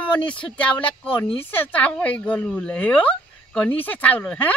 কৃষ্ণমণি চুতীয়া বোলে কণী চেঁচা হৈ গ'ল বোলে হেও কণী চেঁচা বোলো হে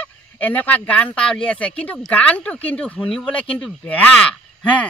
এনেকুৱা গান এটা উলিয়াইছে কিন্তু গানটো কিন্তু শুনিবলৈ কিন্তু বেয়া হে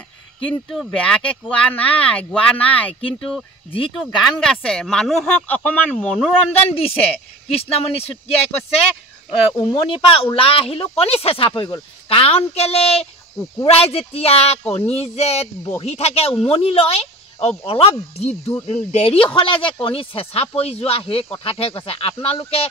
কিন্তু বেয়াকৈ গোৱা নাই কিন্তু যিটো গান গাইছে মানুহক অকণমান মনোৰঞ্জন দিছে কৃষ্ণমণি চুতীয়াই কৈছে উমনিৰ পৰা ওলাই আহিলোঁ কণী চেঁচা হৈ গ'ল কাৰণ কেলে কুকুৰাই যেতিয়া কণী যে বহি থাকে উমনি লয় অলপ দেৰি হ'লে যে কণী চেঁচা পৰি যোৱা সেই কথাটোহে কৈছে আপোনালোকে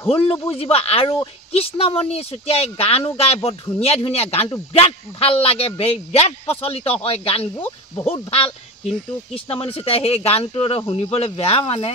ভুল নুবুজিব আৰু কৃষ্ণমণি চুতীয়াই গানো গায় বৰ ধুনীয়া ধুনীয়া গানটো বিৰাট ভাল লাগে বিৰাট প্ৰচলিত হয় গানবোৰ বহুত ভাল কিন্তু কৃষ্ণমণি চুতীয়াই সেই গানটো শুনিবলৈ বেয়া মানে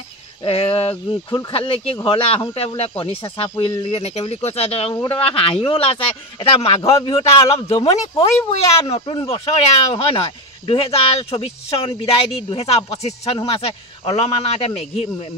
খোল খালে কি ঘৰলৈ আহোঁতে বোলে কণী চেঁচা পৰিল এনেকৈ বুলি কৈছে মোৰ তাৰপৰা হাঁহিও ওলাইছে এটা মাঘৰ বিহুত অলপ জমনি কৰিবই আৰু নতুন বছৰ আৰু হয় নহয় 2024 চন বিদায় দি 2025 চন সোমাইছে অলপমান এতিয়া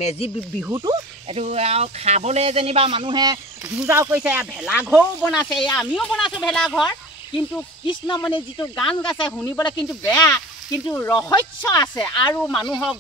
মেজি বিহুটো এইটো আৰু খাবলৈ যেনিবা মানুহে যুঁজাও কৰিছে ভেলাঘৰো বনাইছে আমিও বনাইছোঁ ভেলাঘৰ কিন্তু কৃষ্ণমণি যিটো গান গাইছে শুনিবলৈ কিন্তু বেয়া কিন্তু ৰহস্য আছে আৰু মানুহক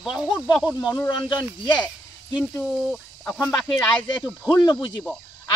বহুত মনোৰঞ্জন দিয়ে কিন্তু অসমবাসী ৰাইজে এইটো ভুল নুবুজিব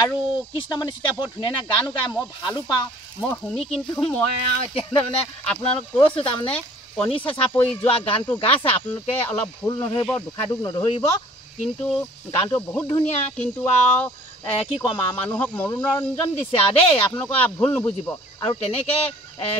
আৰু কৃষ্ণমণি চুতীয়া বৰ ধুনীয়া গানো গায় মই ভালো পাওঁ মই শুনি কিন্তু মই এতিয়া তাৰমানে আপোনালোক কৈছোঁ তাৰমানে কণী চেঁচা পৰি যোৱা গানটো গাইছে আপোনালোকে অলপ ভুল নধৰিব দুখ নধৰিব কিন্তু গানটো বহুত ধুনীয়া কিন্তু আৰু কি ক'ম আৰু মানুহক মনোৰঞ্জন দিছে আৰু দেই আপোনালোকে ভুল নুবুজিব আৰু তেনেকৈ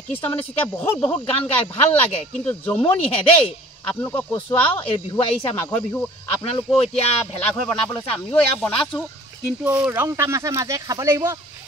কৃষ্ণমণি চুতীয়া বহুত গান গায় ভাল লাগে কিন্তু জমনিহে দেই আপোনালোকক কৈছোঁ আৰু এই বিহু আহিছে মাঘৰ বিহু আপোনালোকেও এতিয়া ভেলাঘৰ বনাব লৈছে আমিও এয়া বনাইছোঁ কিন্তু ৰং তামাচা মাজে খাব লাগিব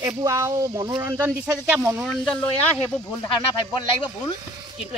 এইবোৰ আৰু মনোৰঞ্জন দিছে যেতিয়া মনোৰঞ্জন লৈ আৰু সেইবোৰ ভুল ধাৰণা ভাবিব নালাগিব ভুল কিন্তু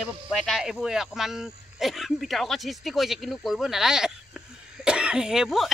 এইবোৰ অকণমান বিতৰ্কৰ সৃষ্টি কৰিছে কিন্তু কৰিব নালাগে সেইবোৰ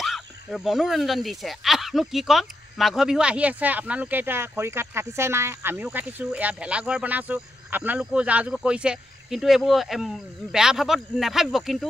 মনোৰঞ্জন দিছে আৰুনো কি ক'ম মাঘৰ বিহু আহি আছে আপোনালোকে এতিয়া খৰি কাঠ কাটিছে নাই আমিও কাটিছোঁ এয়া ভেলাঘৰ বনাইছোঁ আপোনালোকেও যা যোগ কৰিছে কিন্তু এইবোৰ বেয়া ভাৱত নাভাবিব কিন্তু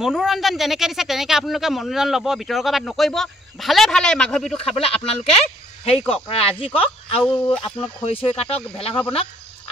মনোৰঞ্জন যেনেকৈ দিছে তেনেকৈ আপোনালোকে মনোৰঞ্জন ল'ব বিতৰ্কবাদ নকৰিব ভালে মাঘৰ বিহুটো খাবলৈ আপোনালোকে হেৰি কওক আজি কওক আৰু আপোনালোক খৰি চৰি কাটক ভেলাঘৰ বনাওক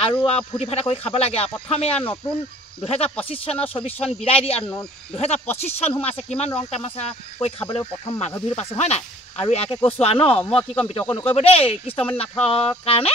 আৰু ফূৰ্তি ফাৰ্তা কৰি খাব লাগে আৰু প্ৰথমে আৰু নতুন 2025 চনৰ 24 চন বিদায় দি আৰু 2025 চন সোমাইছে কিমান ৰং তামাচা কৰি খাবলৈ প্ৰথম মাঘৰ বিহুৰ পাছে হয় নাই আৰু ইয়াকে কৈছোঁ আৰু মই কি ক'ম বিতৰ্ক নকৰিব দেই কৃষ্ণমণি নাথৰ কাৰণে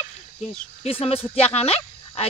কৃষ্ণমণি চুতীয়াৰ কাৰণে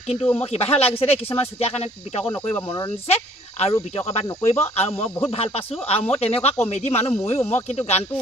কিন্তু মই কিবাহে লাগিছে দেই কৃষ্ণমণি চুতীয়াৰ কাৰণে বিতৰ্ক নকৰিব মনোৰঞ্জন দিছে আৰু বিতৰ্কবাদ নকৰিব আৰু মই বহুত ভাল পাইছোঁ আৰু মই তেনেকুৱা কমেডি মানুহ মই কিন্তু গানটো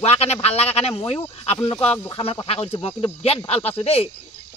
গোৱাৰ কাৰণে ভাল লগা কাৰণে ময়ো আপোনালোকক দুষাৰমান কথা কৈছোঁ মই কিন্তু বিৰাট ভাল পাইছোঁ দেই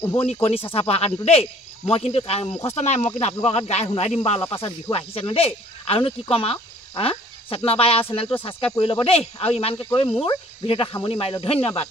উমনি কণী চেঁচা পোৱা কাৰণটো দেই মই কিন্তু মুখস্থ নাই মই কিন্তু আপোনালোকৰ ঘৰত গাই শুনাই দিম বাৰু অলপ পাছত বিহু আহিছে ন দেই আৰুনো কি ক'ম আৰু চেতনাবাই আৰু চেনেলটো ছাবস্ক্ৰাইব কৰি ল'ব দেই আৰু ইমানকৈ কৈ মোৰ ভিডিঅ'টো সামৰণি মাৰিলোঁ ধন্যবাদ।